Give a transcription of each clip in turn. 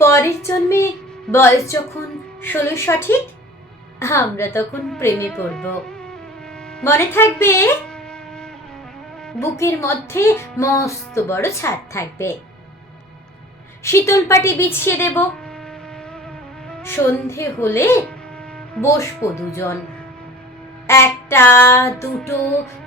পরের জন্মে বয়স যখন 16 সঠিক, আমরা তখন প্রেমে পড়ব। মনে থাকবে? বুকের মধ্যে মস্ত বড় ছাদ থাকবে, শীতল পাটি বিছিয়ে দেব। সন্ধে হলে বসবো দুজন, একটা দুটো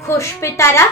খসবে তারা।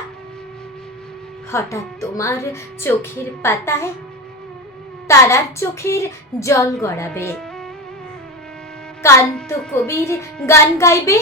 হঠাৎ তোমার চোখের পাতায় তারার চোখের জল গড়াবে, কান্ত কবির গান গাইবে।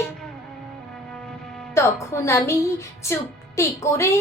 তখন আমি চুপটি করে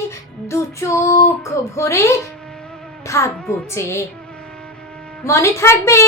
দু চোখ ভরে থাকবো চেয়ে। মনে থাকবে?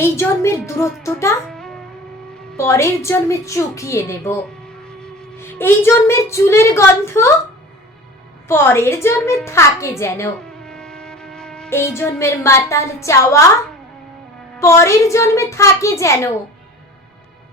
এই জন্মের দূরত্বটা পরের জন্মে চুকিয়ে দেব। এই জন্মের চুলের গন্ধ পরের জন্মে থাকে যেন। এই জন্মের মাতাল চাওয়া পরের জন্মে থাকে যেন।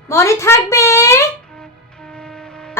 মনে থাকবে?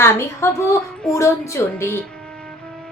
আমি হব উড়নচণ্ডী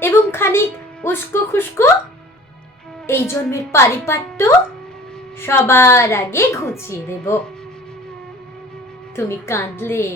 এবং খানিক উস্কো খুস্কো। এই জন্মের পারিপাট্য সবার আগে ঘুচিয়ে দেব। তুমি কাঁদলে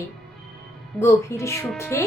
গভীর সুখে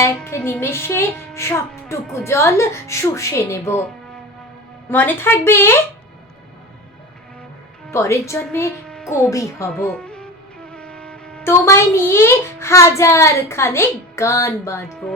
এক নিমেষে সবটুকু জল শুষে নেব। মনে থাকবে? পরের জন্মে কবি হব, তোমায় নিয়ে হাজার খানেক গান বাঁধবো।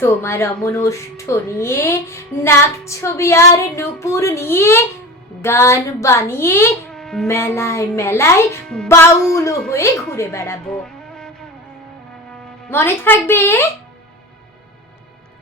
তোমার অমন ওষ্ঠ নিয়ে, নাক ছবি আর নূপুর নিয়ে গান বানিয়ে মেলায় মেলায় বাউল হয়ে ঘুরে বেড়াবো। মনে থাকবে?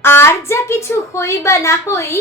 আর যা কিছু হই বা না হই,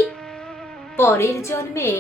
পরের জন্মে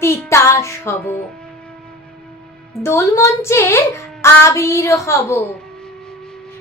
তিতাস হব, দোলমঞ্চের আবির হব,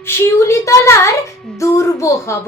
শিউলিতলার দুর্ব হব,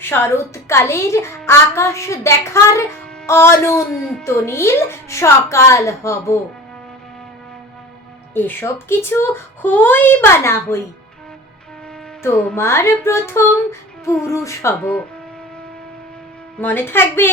শরৎকালের আকাশ দেখার অনন্ত নীল সকাল হব। এসব কিছু হই বা না হই, তোমার প্রথম পুরুষ হব। মনে থাকবে?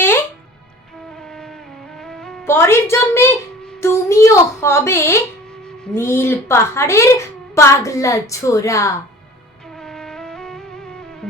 পরের জন্মে তুমিও হবে নীল পাহাড়ের পাগলা ছোরা।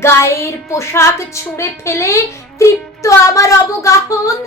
গায়ের পোশাক ছুঁড়ে ফেলে তৃপ্ত আমার অবগাহন,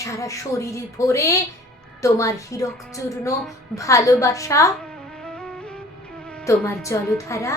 সারা শরীর ভরে তোমার হীরক চূর্ণ ভালোবাসা। তোমার জলধারা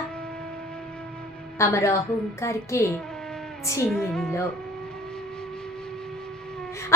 আমার অহংকারকে ছিনিয়ে নিল।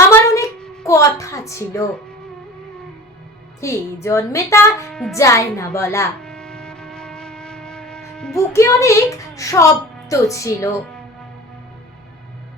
আমার অনেক কথা ছিল, এই জন্মে তা যায় না বলা। বুকে অনেক শব্দ ছিল,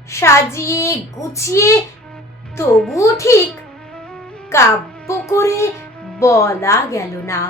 সাজিয়ে গুছিয়ে তবুও ঠিক কাব্য করে বলা গেল না।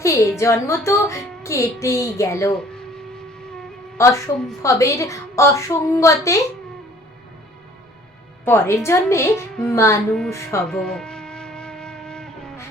হে জন্ম তো কেটেই গেল অসম্ভবের অসঙ্গতে। পরের জন্মে মানুষ হব,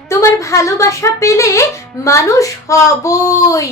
তোমার ভালোবাসা পেলে মানুষ হবই।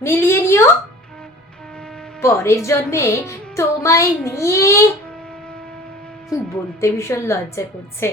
মিলিয়ে নিও। পরের জন্মে তোমায় নিয়ে, বলতে ভীষণ লজ্জা করছে,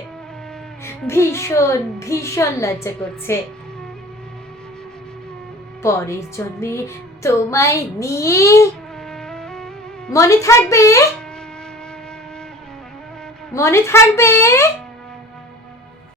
ভীষণ ভীষণ লজ্জা করছে। পরের জন্মে তোমায় নিয়ে। মনে থাকবে? মনে থাকবে?